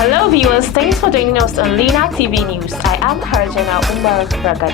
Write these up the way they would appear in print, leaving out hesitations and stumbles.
Hello viewers, thanks for joining us on Lina TV News. I am Harjana Umar Ragada.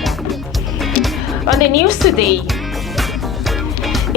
On the news today,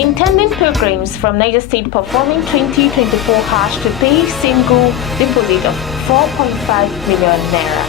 intending pilgrims from Niger State performing 2024 Hajj to pay single deposit of 4.5 million naira.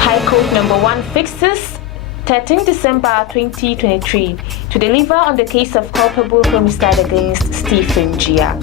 High Court number 1 fixes 13 December 2023 to deliver on the case of culpable homicide against Stephen Gia.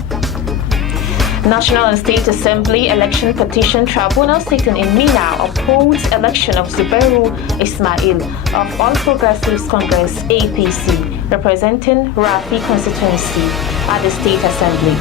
National and State Assembly Election Petition Tribunal sitting in Mina upholds election of Zubairu Ismail of All Progressives Congress APC representing Rafi constituency at the State Assembly.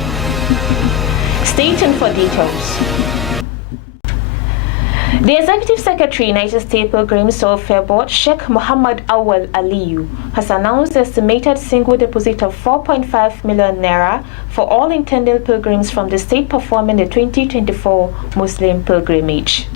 Stay tuned for details. The Executive Secretary, Niger State Pilgrims Welfare Board, Sheikh Muhammad Awal Aliyu, has announced the estimated single deposit of 4.5 million naira for all intended pilgrims from the state performing the 2024 Muslim pilgrimage.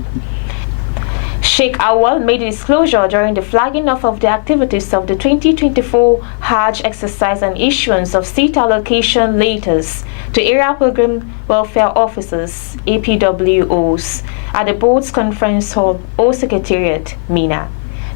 Sheikh Awal made a disclosure during the flagging off of the activities of the 2024 Hajj exercise and issuance of seat allocation letters to area pilgrim welfare officers, APWOs, at the board's conference hall or secretariat, Mina.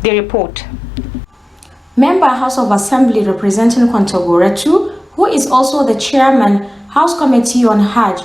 The report. Member House of Assembly representing Kwantagora 2, who is also the chairman House Committee on Hajj,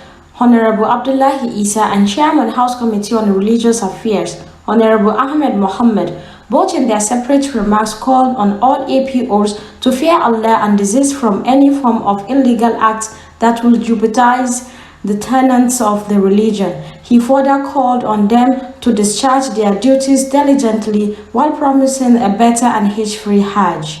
Honorable Abdullahi Isa, and chairman House Committee on Religious Affairs, Honorable Ahmed Mohammed, both in their separate remarks called on all APOs to fear Allah and desist from any form of illegal acts that will jeopardize the tenets of the religion. He further called on them to discharge their duties diligently while promising a better and hitch-free Hajj.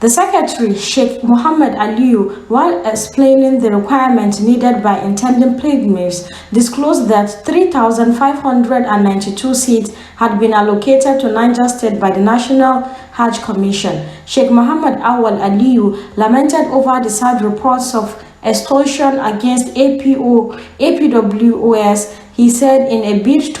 The Secretary, Sheikh Muhammad Aliyu, while explaining the requirements needed by intending pilgrims, disclosed that 3,592 seats had been allocated to Niger State by the National Hajj Commission. Sheikh Muhammad Awal Aliyu lamented over the sad reports of extortion against APWOS. He said in a bid to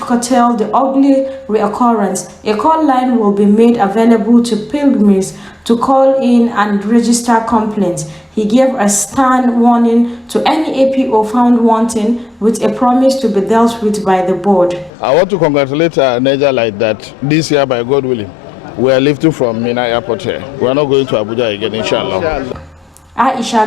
curtail the ugly reoccurrence, a call line will be made available to pilgrims to call in and register complaints. He gave a stern warning to any APO found wanting, with a promise to be dealt with by the board. I want to congratulate Niger like that. This year, by God willing, we are lifting from Mina Airport here. We are not going to Abuja again, inshallah. Aisha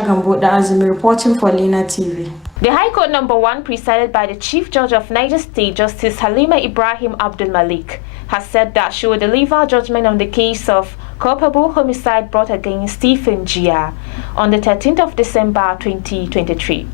Gambo Azumi reporting for Lina TV. The High Court number 1, presided by the Chief Judge of Niger State, Justice Halima Ibrahim Abdul Malik, has said that she will deliver judgment on the case of culpable homicide brought against Stephen Gia on the 13th of December 2023.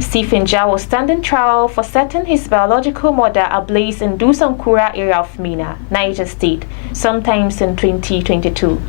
Stephen Gia was standing trial for setting his biological mother ablaze in Dusankura area of Mina, Niger State, sometimes in 2022.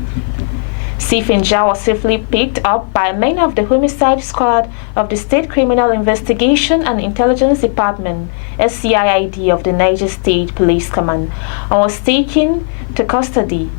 Stephen Gia was safely picked up by men of the Homicide Squad of the State Criminal Investigation and Intelligence Department, SCIID, of the Niger State Police Command, and was taken to custody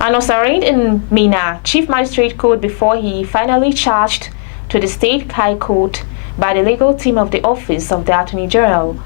and was arraigned in Mina Chief Magistrate Court before he finally charged to the State High Court by the legal team of the Office of the Attorney General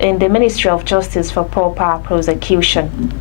in the Ministry of Justice for proper prosecution.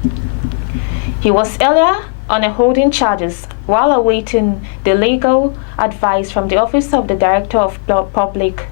He was earlier on a holding charges while awaiting the legal advice from the Office of the Director of Public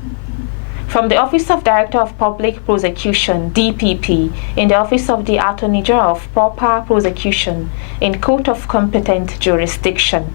Prosecution, DPP, in the Office of the Attorney General of Proper Prosecution in court of competent jurisdiction.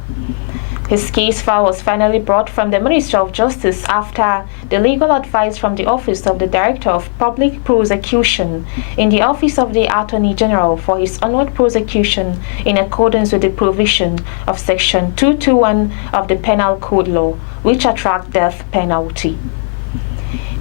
His case file was finally brought from the Ministry of Justice after the legal advice from the Office of the Director of Public Prosecution in the Office of the Attorney General for his onward prosecution in accordance with the provision of Section 221 of the Penal Code Law, which attract death penalty.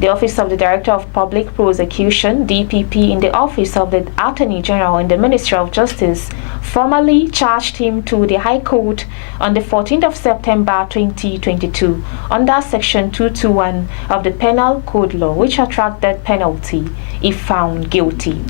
The Office of the Director of Public Prosecution, DPP, in the Office of the Attorney General in the Ministry of Justice formally charged him to the High Court on the 14th of September 2022 under Section 221 of the Penal Code Law, which attract death penalty if found guilty.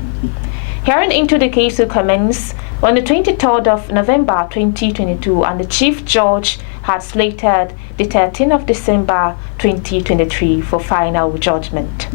Hearing into the case will commence on the 23rd of November 2022, and the Chief Judge had slated the 13th of December 2023 for final judgment.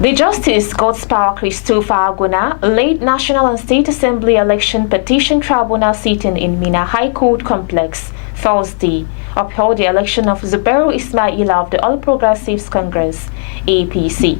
The Justice God's Power Christopher Aguna led National and State Assembly Election Petition Tribunal sitting in Mina High Court Complex Thursday upheld the election of Zubairu Ismaila of the All Progressives Congress APC.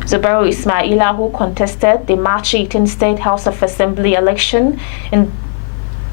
Zubairu Ismaila, who contested the March 18 State House of Assembly election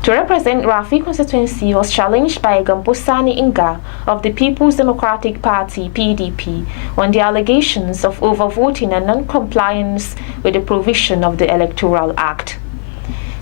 to represent Rafi constituency, was challenged by Gambusani Inga of the People's Democratic Party (PDP) on the allegations of overvoting and non-compliance with the provision of the Electoral Act.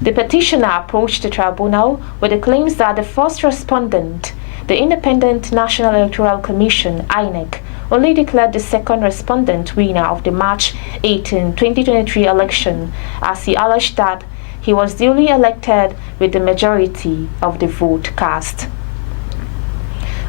The petitioner approached the tribunal with the claims that the first respondent, the Independent National Electoral Commission (INEC), only declared the second respondent winner of the March 18, 2023 election, as he alleged that he was duly elected with the majority of the vote cast.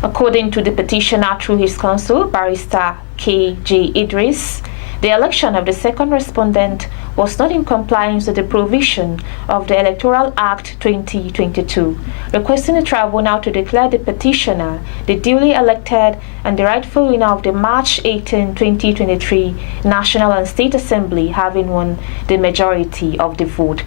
According to the petitioner through his counsel, Barrister K.J. Idris, the election of the second respondent was not in compliance with the provision of the Electoral Act 2022, requesting the tribunal to declare the petitioner the duly elected and the rightful winner of the March 18, 2023 National and State Assembly, having won the majority of the vote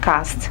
cast.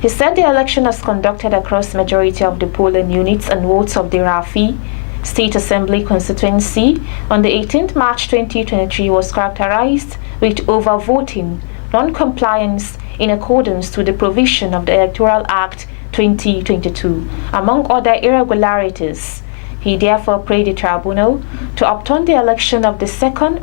He said the election was conducted across majority of the polling units and votes of the Rafi State Assembly constituency on the 18th March 2023 was characterized with overvoting, non-compliance in accordance to the provision of the Electoral Act 2022, among other irregularities. He therefore prayed the tribunal to upturn the election of the second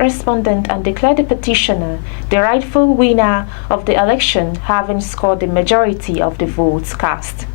respondent and declare the petitioner the rightful winner of the election, having scored the majority of the votes cast.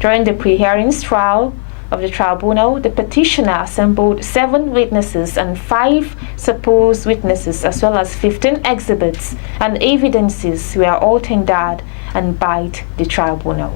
During the pre-hearings trial of the tribunal, the petitioner assembled 7 witnesses and 5 supposed witnesses, as well as 15 exhibits and evidences were all tendered and by the tribunal.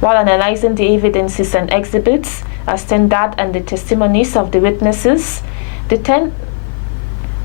While analyzing the evidences and exhibits as tendered and the testimonies of the witnesses, the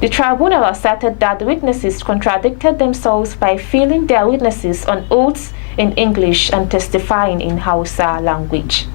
tribunal asserted that the witnesses contradicted themselves by filling their witnesses on oaths in English and testifying in Hausa language.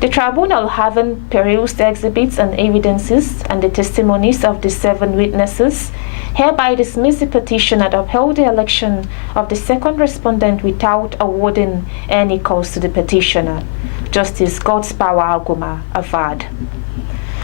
The tribunal, having perused the exhibits and evidences and the testimonies of the 7 witnesses, hereby dismissed the petition and upheld the election of the second respondent without awarding any cost to the petitioner. Justice God's Power Aguma averred.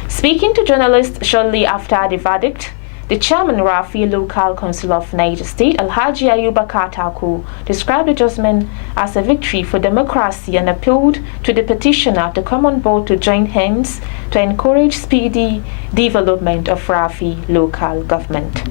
Speaking to journalists shortly after the verdict, the chairman Rafi Local Council of Niger State, Alhaji Ayuba Katako, described the judgment as a victory for democracy and appealed to the petitioner to come on board to join hands to encourage speedy development of Rafi local government.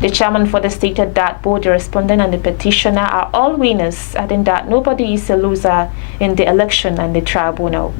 The chairman further stated that both the respondent and the petitioner are all winners, adding that nobody is a loser in the election and the tribunal.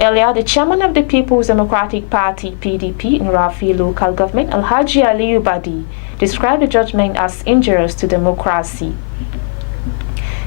Earlier, the chairman of the People's Democratic Party (PDP) in Rafi local government, Alhaji Aliyu Badi, described the judgment as injurious to democracy.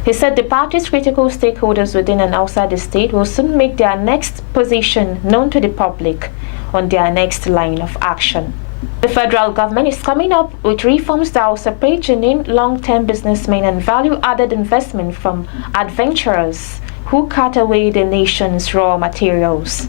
He said the party's critical stakeholders within and outside the state will soon make their next position known to the public on their next line of action. The federal government is coming up with reforms that will separate genuine long-term businessmen and value-added investment from adventurers who cut away the nation's raw materials.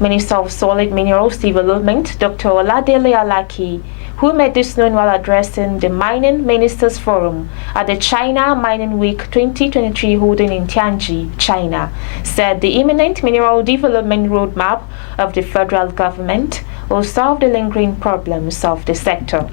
Minister of Solid Minerals Development, Dr. Oladele Alaki, who made this known while addressing the Mining Ministers Forum at the China Mining Week 2023 holding in Tianjin, China, said the imminent mineral development roadmap of the federal government will solve the lingering problems of the sector.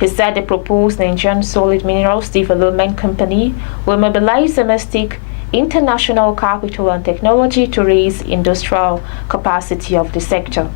He said the proposed Nigerian Solid Minerals Development Company will mobilize domestic, international capital and technology to raise industrial capacity of the sector.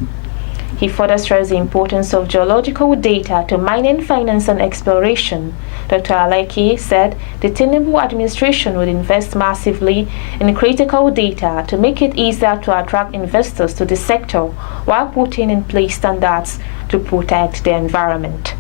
He further stressed the importance of geological data to mining, finance, and exploration. Dr. Alaki said the Tinubu administration would invest massively in critical data to make it easier to attract investors to the sector while putting in place standards to protect the environment.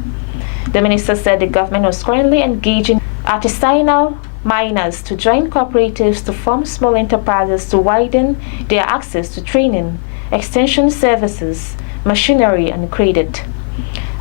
The minister said the government was currently engaging artisanal miners to join cooperatives to form small enterprises to widen their access to training, extension services, machinery, and credit.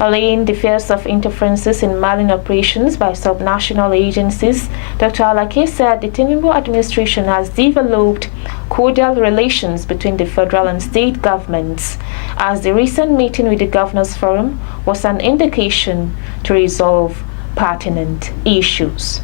Allaying the fears of interferences in Malian operations by subnational agencies, Dr. Alake said the Tinubu administration has developed cordial relations between the federal and state governments, as the recent meeting with the Governors Forum was an indication to resolve pertinent issues.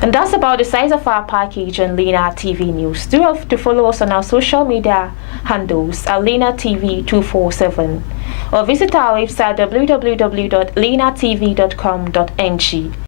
And that's about the size of our package on Lena TV News. Do have to follow us on our social media handles at Lena TV 247 or visit our website www.lenatv.com.ng.